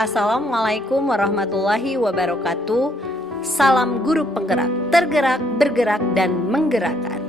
Assalamualaikum warahmatullahi wabarakatuh. Salam guru penggerak, tergerak, bergerak, dan menggerakkan.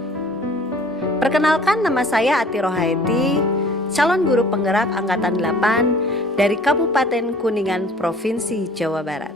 Perkenalkan, nama saya Ati Rohaiti, calon guru penggerak Angkatan 8 dari Kabupaten Kuningan, Provinsi Jawa Barat.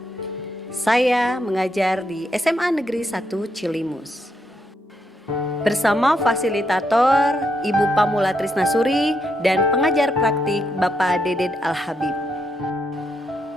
Saya mengajar di SMA Negeri 1 Cilimus. Bersama fasilitator Ibu Pamula Trisnasuri dan pengajar praktik Bapak Deded Al-Habib.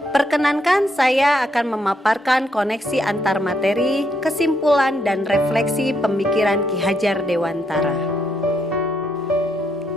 Perkenankan, saya akan memaparkan koneksi antar materi, kesimpulan, dan refleksi pemikiran Ki Hajar Dewantara.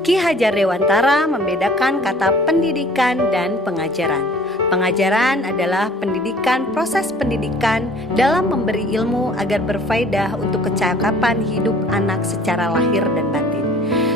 Ki Hajar Dewantara membedakan kata pendidikan dan pengajaran. Pengajaran adalah pendidikan, proses pendidikan dalam memberi ilmu agar berfaedah untuk kecakapan hidup anak secara lahir dan batin.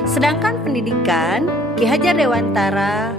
Sedangkan pendidikan, Ki Hajar Dewantara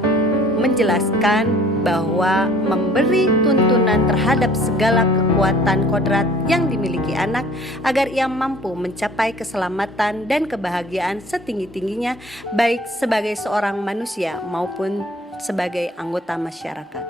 menjelaskan bahwa memberi tuntunan terhadap segala kekuatan kodrat yang dimiliki anak agar ia mampu mencapai keselamatan dan kebahagiaan setinggi-tingginya, baik sebagai seorang manusia maupun sebagai anggota masyarakat.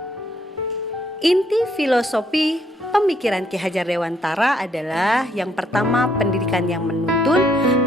Inti filosofi pemikiran Ki Hajar Dewantara adalah yang pertama, pendidikan yang menuntun,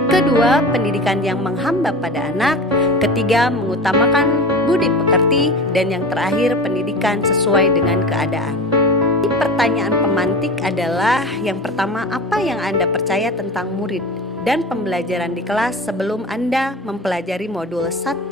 kedua, pendidikan yang menghamba pada anak, ketiga, mengutamakan budi pekerti, dan yang terakhir, pendidikan sesuai dengan keadaan. Pertanyaan pemantik adalah yang pertama, apa yang Anda percaya tentang murid dan pembelajaran di kelas sebelum Anda mempelajari modul 1.1?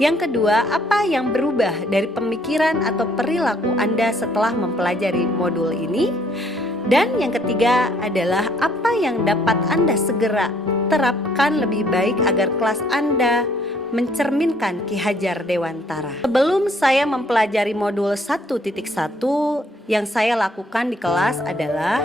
Yang kedua, apa yang berubah dari pemikiran atau perilaku Anda setelah mempelajari modul ini? Dan yang ketiga adalah apa yang dapat Anda segera terapkan lebih baik agar kelas Anda mencerminkan Ki Hajar Dewantara. Sebelum saya mempelajari modul 1.1, yang saya lakukan di kelas adalah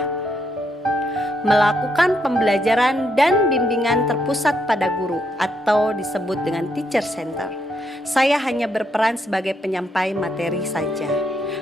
melakukan pembelajaran dan bimbingan terpusat pada guru atau disebut dengan teacher center. Saya hanya berperan sebagai penyampai materi saja.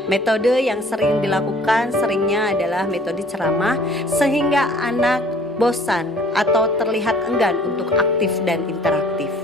Metode yang sering dilakukan seringnya adalah metode ceramah, sehingga anak bosan atau terlihat enggan untuk aktif dan interaktif.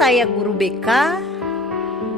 Saya guru BK,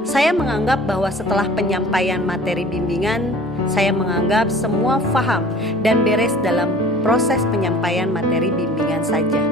saya menganggap bahwa setelah penyampaian materi bimbingan, saya menganggap semua paham dan beres dalam proses penyampaian materi bimbingan saja.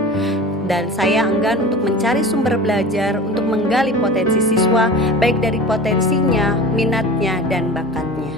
Dan saya enggan untuk mencari sumber belajar untuk menggali potensi siswa, baik dari potensinya, minatnya, dan bakatnya.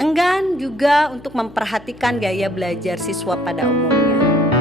Enggan juga untuk memperhatikan gaya belajar siswa pada umumnya.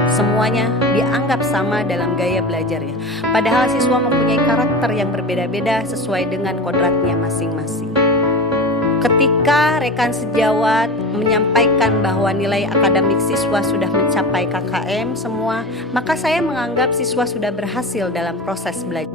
Semuanya dianggap sama dalam gaya belajarnya, padahal siswa mempunyai karakter yang berbeda-beda sesuai dengan kodratnya masing-masing. Ketika rekan sejawat menyampaikan bahwa nilai akademik siswa sudah mencapai KKM semua, maka saya menganggap siswa sudah berhasil dalam proses belajar.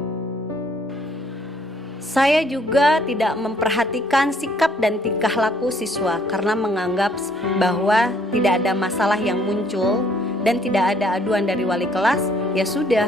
Saya juga tidak memperhatikan sikap dan tingkah laku siswa karena menganggap bahwa tidak ada masalah yang muncul dan tidak ada aduan dari wali kelas, ya sudah.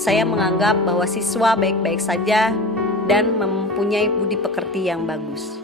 Saya menganggap bahwa siswa baik-baik saja dan mempunyai budi pekerti yang bagus.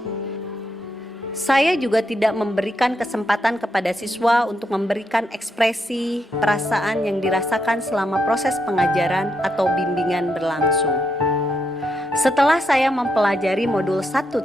Saya juga tidak memberikan kesempatan kepada siswa untuk memberikan ekspresi perasaan yang dirasakan selama proses pengajaran atau bimbingan berlangsung. Setelah saya mempelajari modul 1.1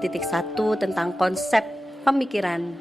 tentang konsep pemikiran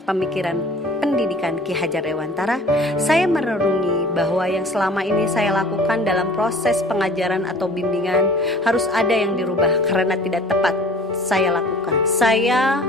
pendidikan Ki Hajar Dewantara, saya merenungi bahwa yang selama ini saya lakukan dalam proses pengajaran atau bimbingan harus ada yang dirubah karena tidak tepat saya lakukan. Saya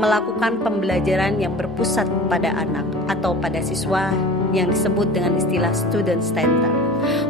melakukan pembelajaran yang berpusat pada anak atau pada siswa yang disebut dengan istilah student center.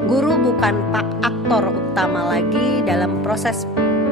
Guru bukan aktor utama lagi dalam proses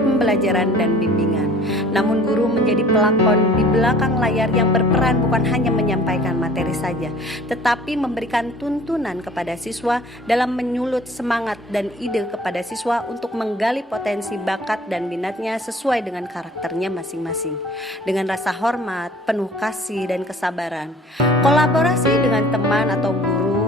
pembelajaran dan bimbingan, namun guru menjadi pelakon di belakang layar yang berperan bukan hanya menyampaikan materi saja, tetapi memberikan tuntunan kepada siswa dalam menyulut semangat dan ide kepada siswa untuk menggali potensi bakat dan minatnya sesuai dengan karakternya masing-masing, dengan rasa hormat, penuh kasih dan kesabaran. Kolaborasi dengan teman atau guru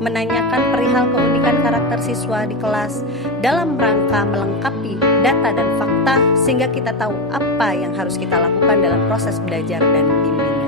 menanyakan perihal keunikan karakter siswa di kelas dalam rangka melengkapi data dan fakta sehingga kita tahu apa yang harus kita lakukan dalam proses belajar dan bimbingan.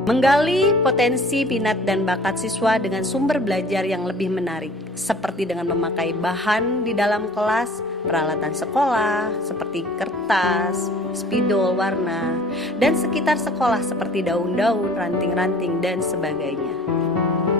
Menggali potensi minat dan bakat siswa dengan sumber belajar yang lebih menarik, seperti dengan memakai bahan di dalam kelas, peralatan sekolah seperti kertas, spidol warna, dan sekitar sekolah seperti daun-daun, ranting-ranting, dan sebagainya.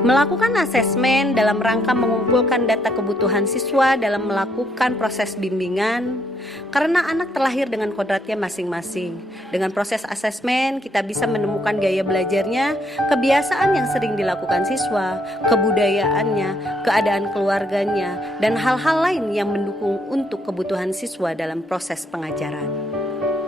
Melakukan asesmen dalam rangka mengumpulkan data kebutuhan siswa dalam melakukan proses bimbingan, karena anak terlahir dengan kodratnya masing-masing. Dengan proses asesmen, kita bisa menemukan gaya belajarnya, kebiasaan yang sering dilakukan siswa, kebudayaannya, keadaan keluarganya, dan hal-hal lain yang mendukung untuk kebutuhan siswa dalam proses pengajaran.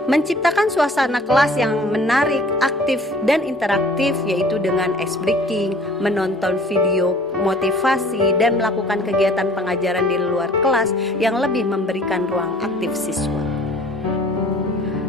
Menciptakan suasana kelas yang menarik, aktif, dan interaktif, yaitu dengan ice breaking, menonton video motivasi, dan melakukan kegiatan pengajaran di luar kelas yang lebih memberikan ruang aktif siswa.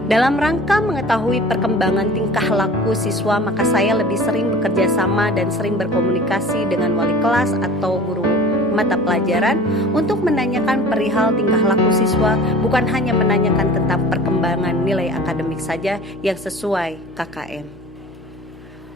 Dalam rangka mengetahui perkembangan tingkah laku siswa, maka saya lebih sering bekerja sama dan sering berkomunikasi dengan wali kelas atau guru mata pelajaran untuk menanyakan perihal tingkah laku siswa, bukan hanya menanyakan tentang perkembangan nilai akademik saja yang sesuai KKM.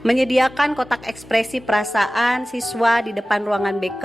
Menyediakan kotak ekspresi perasaan siswa di depan ruangan BK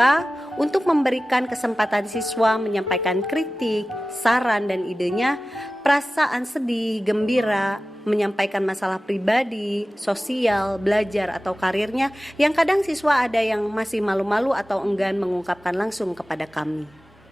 untuk memberikan kesempatan siswa menyampaikan kritik, saran, dan idenya, perasaan sedih, gembira, menyampaikan masalah pribadi, sosial, belajar, atau karirnya, yang kadang siswa ada yang masih malu-malu atau enggan mengungkapkan langsung kepada kami.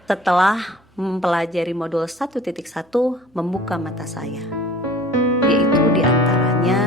Setelah mempelajari modul 1.1, membuka mata saya, yaitu diantaranya,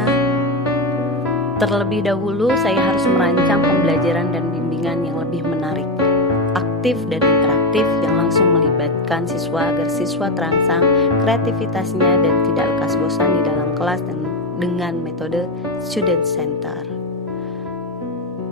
terlebih dahulu saya harus merancang pembelajaran dan bimbingan yang lebih menarik, aktif dan interaktif yang langsung melibatkan siswa agar siswa terangsang kreativitasnya dan tidak lekas bosan di dalam kelas dan dengan metode student center.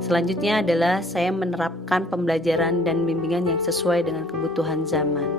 Selanjutnya adalah saya menerapkan pembelajaran dan bimbingan yang sesuai dengan kebutuhan zaman,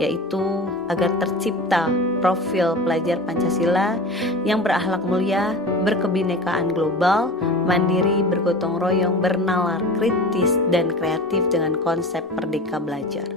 yaitu agar tercipta profil pelajar Pancasila yang berakhlak mulia, berkebinekaan global, mandiri, bergotong royong, bernalar, kritis, dan kreatif dengan konsep merdeka belajar.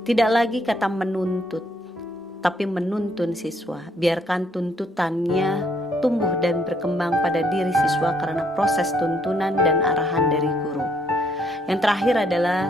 Tidak lagi kata menuntut, tapi menuntun siswa. Biarkan tuntutannya tumbuh dan berkembang pada diri siswa karena proses tuntunan dan arahan dari guru. Yang terakhir adalah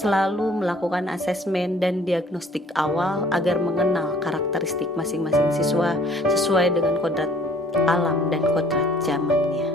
selalu melakukan asesmen dan diagnostik awal agar mengenal karakteristik masing-masing siswa sesuai dengan kodrat alam dan kodrat zamannya.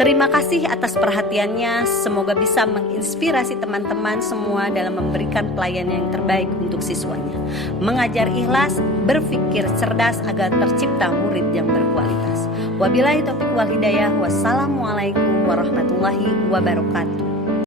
Terima kasih atas perhatiannya. Semoga bisa menginspirasi teman-teman semua dalam memberikan pelayanan yang terbaik untuk siswanya. Mengajar ikhlas, berpikir cerdas agar tercipta murid yang berkualitas. Wabillahi taufiq wal hidayah. Wassalamualaikum warahmatullahi wabarakatuh.